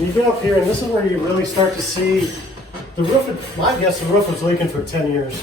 You get up here, and this is where you really start to see the roof. I guess the roof was leaking for 10 years.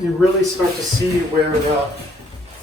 You really start to see where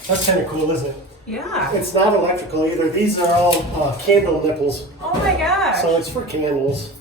that's kind of cool, isn't it? Yeah. It's not electrical either. These are all candle nipples. Oh my gosh. So it's for candles.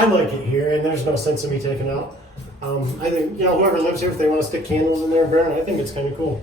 I like it here, and there's no sense in me taking it out. I think, whoever lives here, if they want to stick candles in there and burn it, I think it's kind of cool.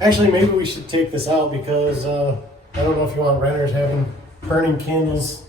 Actually, maybe we should take this out because I don't know if you want renters having burning candles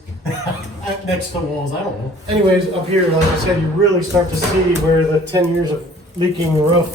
next to walls. I don't know. Anyways, up here, like I said, you really start to see where the 10 years of leaking roof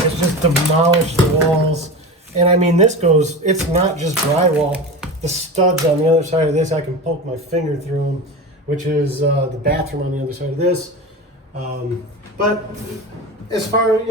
has just demolished the walls. And I mean, it's not just drywall. The studs on the other side of this, I can poke my finger through them, which is the bathroom on the other side of this. But as far as,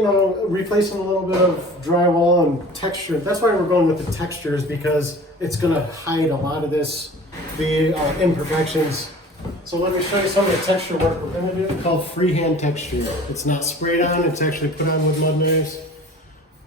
replacing a little bit of drywall and texture, that's why we're going with the textures, because it's going to hide a lot of the imperfections. So let me show you some of the texture work we're going to do. It's called freehand texture. It's not sprayed on, it's actually put on with mud layers.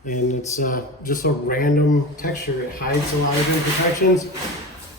And it's just a random texture. It hides a lot of imperfections.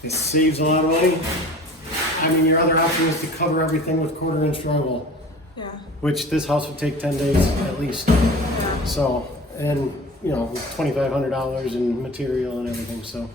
It saves a lot of money. I mean, your other option is to cover everything with 1/4 inch drywall. Yeah. Which this house would take 10 days at least. Yeah. So, and $2,500 in material and everything. So,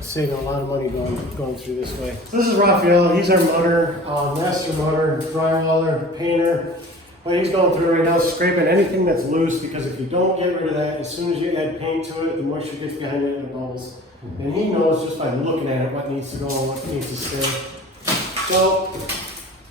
saving a lot of money going through this way. So this is Rafael. He's our mutter, master mutter, drywaller, painter. But he's going through right now, scraping anything that's loose, because if you don't get rid of that, as soon as you add paint to it, the moisture gets behind it and it bubbles. And he knows just by looking at it what needs to go and what needs to stay. So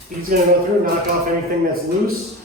he's going to go through and knock off anything that's loose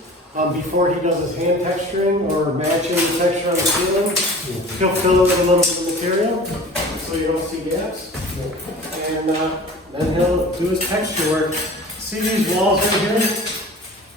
before he does his hand texturing or matching the texture on the ceiling. He'll fill it with a little bit of material so you don't see gaps. And then he'll do his texture work. See these walls right here?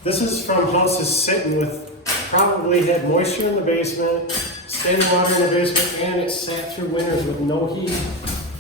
This is from houses sitting with, probably had moisture in the basement, standing water in the basement, and it sat through winters with no heat.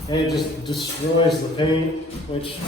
And it just destroys the paint, which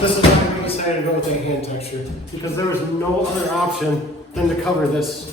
this is why we decided to go with a hand texture, because there was no other option than to cover this,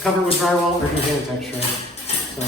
cover it with drywall or do hand texture. So.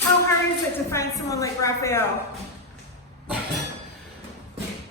How hard is it to find someone like Rafael?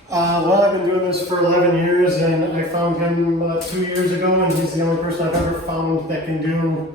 Well, I've been doing this for 11 years, and I found him 2 years ago, and he's the only person I've ever found that can do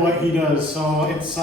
what he does. So it's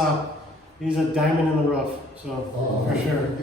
he's a diamond in the rough, so for sure.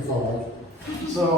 So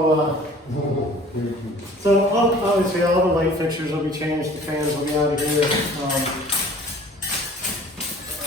obviously all the light fixtures will be changed. The fans will be out of here.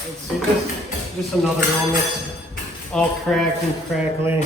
Let's see, just another room that's all cracked and crackly.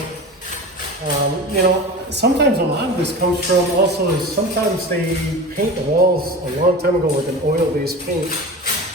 Sometimes a lot of this comes from also is sometimes they paint the walls a long time ago with an oil-based paint,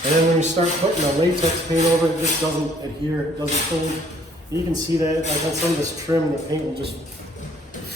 and then when you start putting a latex paint over it, just doesn't adhere, it doesn't hold. You can see that like on some of this trim, the paint will just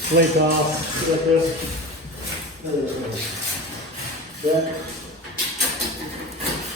flake off like this.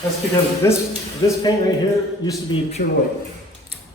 That's because this paint right here used to be pure white.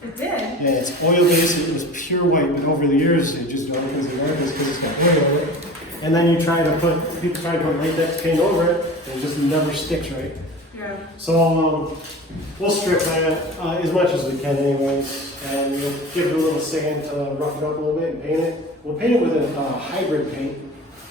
It did? Yeah, it's oil-based, it was pure white, but over the years it just darkens and darkens because it's got oil in it. And then people try to put latex paint over it, and it just never sticks right. Yeah. So we'll strip that as much as we can anyways, and we'll give it a little sand to rough it up a little bit and paint it. We'll paint it with a hybrid paint.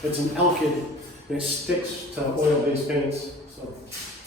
It's an alkyd, and it sticks to oil-based paints. So,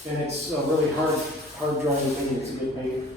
and it's really hard drying paint. It's a good paint.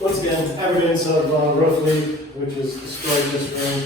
Once again, evidence of roof leak, which has destroyed this room.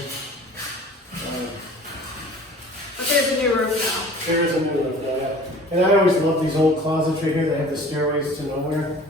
But there's a new roof now. There is a new roof now, yeah. And I always love these old closets right here that have the stairways to nowhere.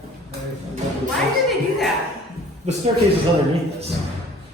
Why did they do that? The staircase is underneath this.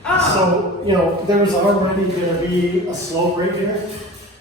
Oh. So, there was already going to be a slope right here.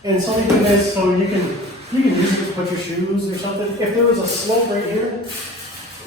And so they do this so you can use it to put your shoes or something. If there was a slope right here,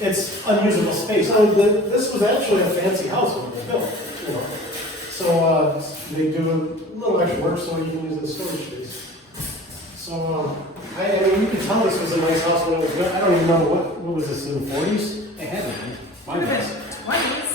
it's unusable space. This was actually a fancy house when it was built, So they do a little extra work so you can use the storage space. So I mean, you can tell this was a nice house when it was built. I don't even know what was this in the 40s? It had to be. My guess. 20s.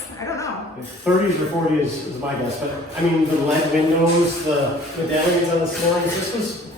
30s or 40s is my guess, but I mean the lead windows, the medallions on the ceilings, this was,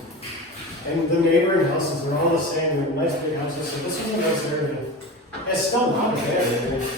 and the neighboring houses were all the same, they're nice big houses, so this was a nice area. It's still not bad. I mean.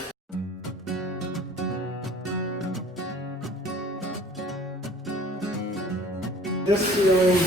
This ceiling,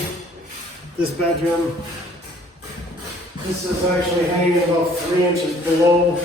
this bedroom, this is actually hanging about 3 inches below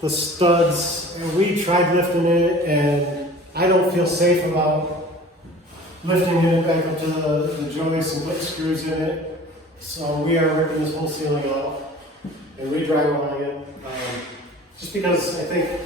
the studs, and we tried lifting it, and I don't feel safe about lifting it back up to the joists and putting screws in it. So we are ripping this whole ceiling out and re-drywalling it, just because I think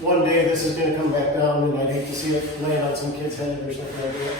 one day this is going to come back down, and I'd hate to see it land on some kid's head or something like that.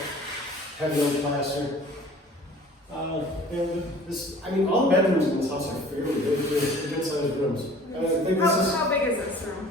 Heavy on plaster. And this, I mean, all the bedrooms in this house are fairly big, good sized rooms. And I think this is. How big is this room?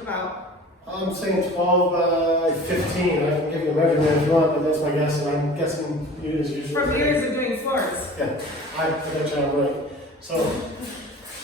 About? I'm saying 12 by 15. I can give you a measurement if you want, but that's my guess, and I'm guessing you is usually. From years of doing floors. Yeah, I got you on right. So,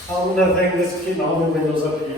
another thing, this is keeping all the windows up here.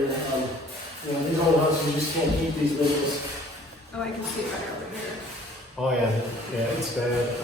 You know, these old houses, you just can't keep these windows. Oh, I can see it right over here. Oh yeah, it's bad.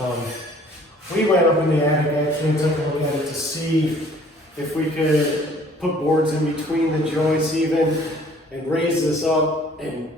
We went up in the attic actually and took a look at it to see if we could put boards in between the joists even and raise this up and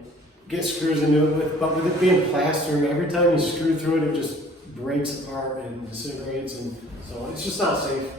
get screws into it. But with it being plaster, every time you screw through it, it just breaks apart and disintegrates, and so it's just not safe.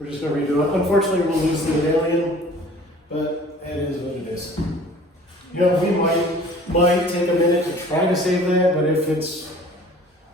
We're just gonna redo it. Unfortunately, we'll lose the medallion, but it is what it is. You know, we might take a minute to try to save that, but if it's,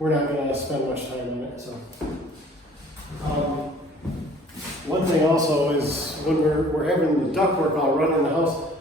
we're not going to spend much time on it. So, one thing also is when we're having the ductwork all run in the house,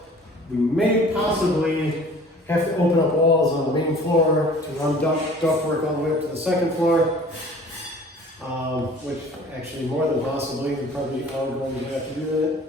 we may possibly have to open up walls on the main floor to run ductwork all the way up to the second floor, which actually more than possibly, we probably are going to have to do that.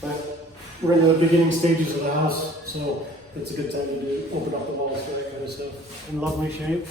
But we're in the beginning stages of the house, so it's a good time to open up the walls for that kind of stuff. In lovely shape.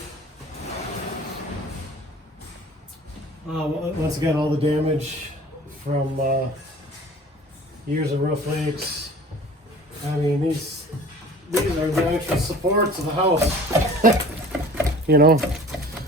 Once again, all the damage from years of roof leaks. I mean, these are the actual supports of the house. You know,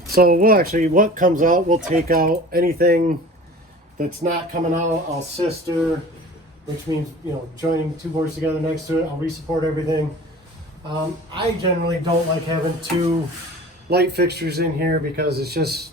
so we'll actually, what comes out, we'll take out anything that's not coming out. I'll sister, which means, you know, joining two boards together next to it. I'll re-support everything. I generally don't like having two light fixtures in here because it's just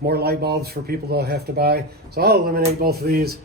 more light bulbs for people to have to buy. So I'll eliminate both of these.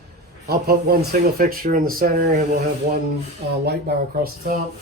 I'll put one single fixture in the center and we'll have one light bar across the top.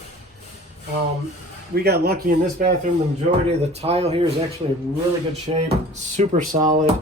We got lucky in this bathroom. The majority of the tile here is actually in really good shape, super solid.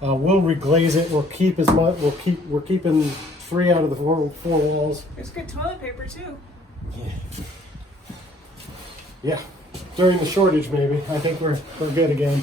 We'll reglaze it. We'll keep as much. We're keeping 3 out of the four walls. There's good toilet paper too. Yeah. During the shortage, maybe. I think we're good again.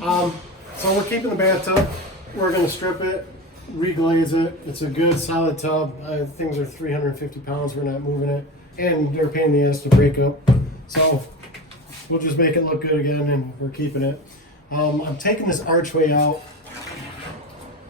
So we're keeping the bathtub. We're going to strip it, reglaze it. It's a good solid tub. Things are 350 pounds. We're not moving it, and they're a pain in the ass to break up. So we'll just make it look good again, and we're keeping it. I'm taking this archway out.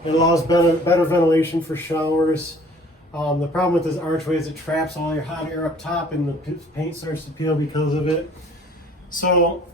It allows better ventilation for showers. The problem with this archway is it traps all your hot air up top and the paint starts to peel because of it. So,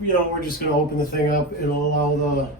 you know, we're just going to open the thing up. It'll allow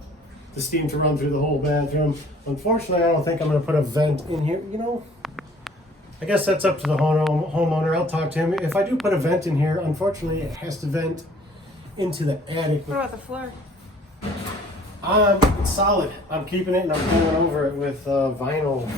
the steam to run through the whole bathroom. Unfortunately, I don't think I'm going to put a vent in here. You know, I guess that's up to the homeowner. I'll talk to him. If I do put a vent in here, unfortunately, it has to vent into the attic. What about the floor? It's solid. I'm keeping it and I'm going over it with vinyl,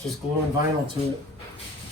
just gluing vinyl to it.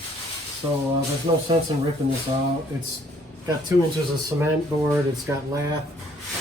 So there's no sense in ripping this out. It's got 2 inches of cement board. It's got lath.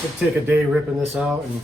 It'd take a day ripping this out and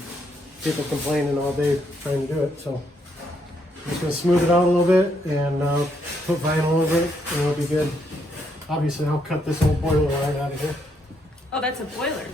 people complaining all day trying to do it. So I'm just going to smooth it out a little bit and put vinyl over it and it'll be good. Obviously I'll cut this old boiler line out of here. Oh, that's a boiler.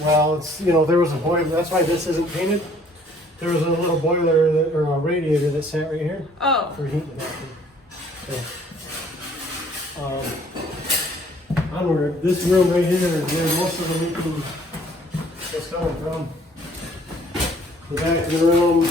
Well, it's, you know, there was a boiler. That's why this isn't painted. There was a little boiler or a radiator that sat right here. Oh. For heating it up. So, onward. This room right here is where most of the leaking is coming from. The back of the room,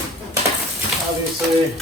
obviously.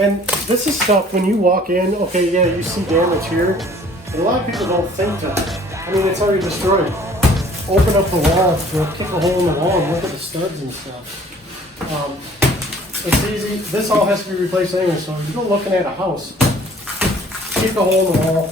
And this is stuff when you walk in. Okay, yeah, you see damage here, But a lot of people don't think to, I mean, it's already destroyed. Open up the wall, kick a hole in the wall and look at the studs and stuff. It's easy. This all has to be replaced anyway, so if you go looking at a house, kick a hole in the wall,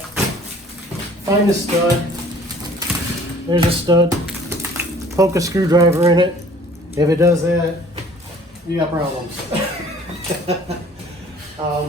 find a stud. There's a stud. Poke a screwdriver in it. If it does that, you got problems.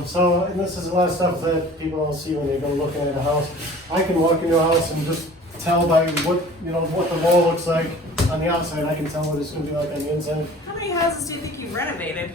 And this is a lot of stuff that people don't see when they go looking at a house. I can walk into a house and just tell by what the wall looks like on the outside. I can tell what it's going to be like on the inside. How many houses do you think you've renovated?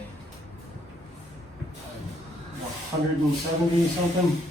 170 something.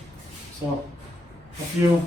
So a few.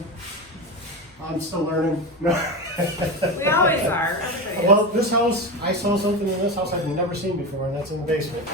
I'm still learning. We always are. Everybody Well, this house, I saw something in this house I've never seen before, and that's in the basement.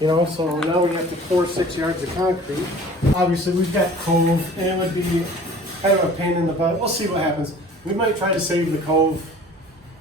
You know, so now we have to pour 6 yards of concrete. Obviously, we've got cove, and it would be kind of a pain in the butt. We'll see what happens. We might try to save the cove,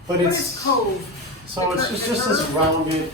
but What it's is cove? so it's The just this curve? rounded,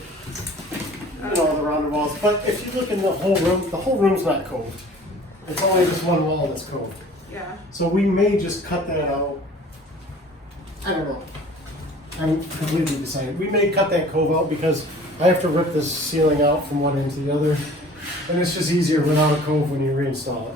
the rounded walls. But if you look in the whole room's not coved. It's only just one wall that's coved. Yeah. So we may just cut that out. I don't know. I'm completely decided. We may cut that cove out because I have to rip this ceiling out from one end to the other. And it's just easier without a cove when you reinstall it.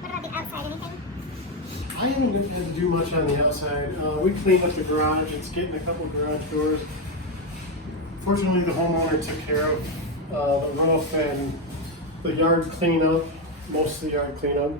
What about the outside, anything? I haven't had to do much on the outside. We cleaned up the garage. It's getting a couple garage doors. Fortunately, the homeowner took care of the roof and the yard cleanup, most of the yard cleanup.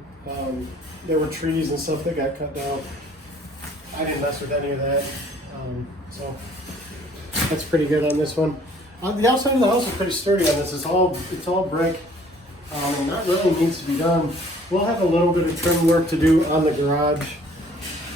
There were trees and stuff that got cut down. I didn't mess with any of that. So that's pretty good on this one. The outside of the house is pretty sturdy on this. It's all brick. And that really needs to be done. We'll have a little bit of trim work to do on the garage.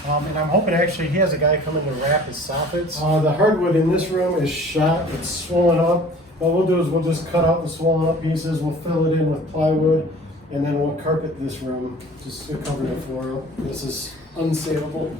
And I'm hoping actually he has a guy coming to wrap his soffits. The hardwood in this room is shot, it's swollen up. What we'll do is we'll just cut out the swollen up pieces, we'll fill it in with plywood, and then we'll carpet this room just to cover the floor up. This is unsavable.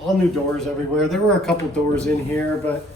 All new doors everywhere. There were a couple doors in here, but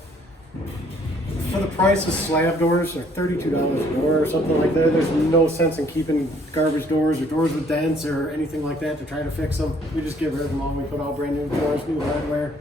for the price of slab doors, they're $32 a door or something like that. There's no sense in keeping garbage doors or doors with dents or anything like that to try to fix them. We just get rid of them all. We put all brand new doors, new hardware.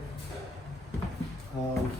And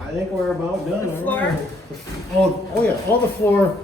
I think we're about done. The floor? Oh yeah, all the floor,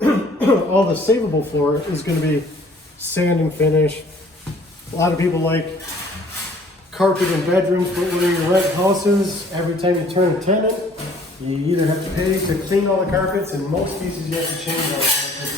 all the savable floor is going to be sand and finish. A lot of people like carpet in bedrooms, but when you rent houses, every time you turn a tenant, you either have to pay to clean all the carpets, and most pieces you have to change all the carpets.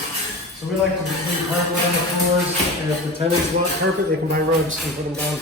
So we like to clean carpet on the floors, and if the tenants want carpet, they can buy rugs and put them down.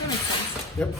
That makes sense. Yep.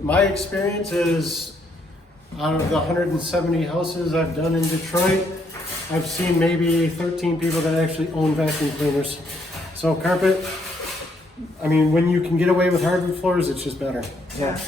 My experience is, out of the 170 houses I've done in Detroit, I've seen maybe 13 people that actually own vacuum cleaners. So carpet, I mean, when you can get away with hardwood floors, it's just better. Yeah.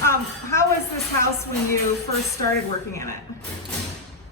How was this house when you first started working in it?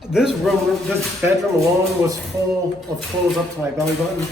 This bedroom alone was full of clothes up to my belly button.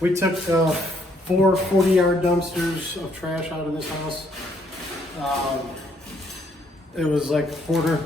We took 4 40-yard dumpsters of trash out of this house. It was like quarter.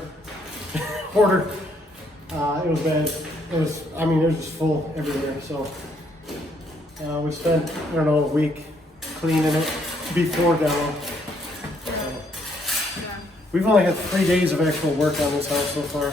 It was bad. It was just full everywhere. So we spent, a week cleaning it before demo. Yeah. We've only had 3 days of actual work on this house so far,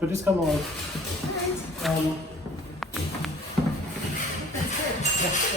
but just come along.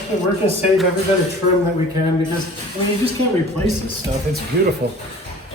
We're going to save every bit of trim that we can because you just can't replace this stuff. It's beautiful.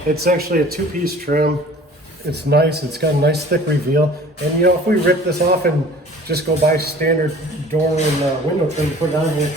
It's actually a 2-piece trim. It's nice. It's got a nice thick reveal. And if we rip this off and just go buy standard door and window trim to put down here,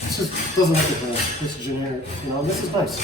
this just doesn't look good. It's generic. This is nice.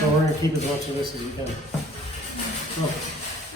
So we're going to keep as much of this as we can. All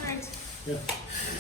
right. Yeah.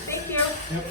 Thank you. Yep.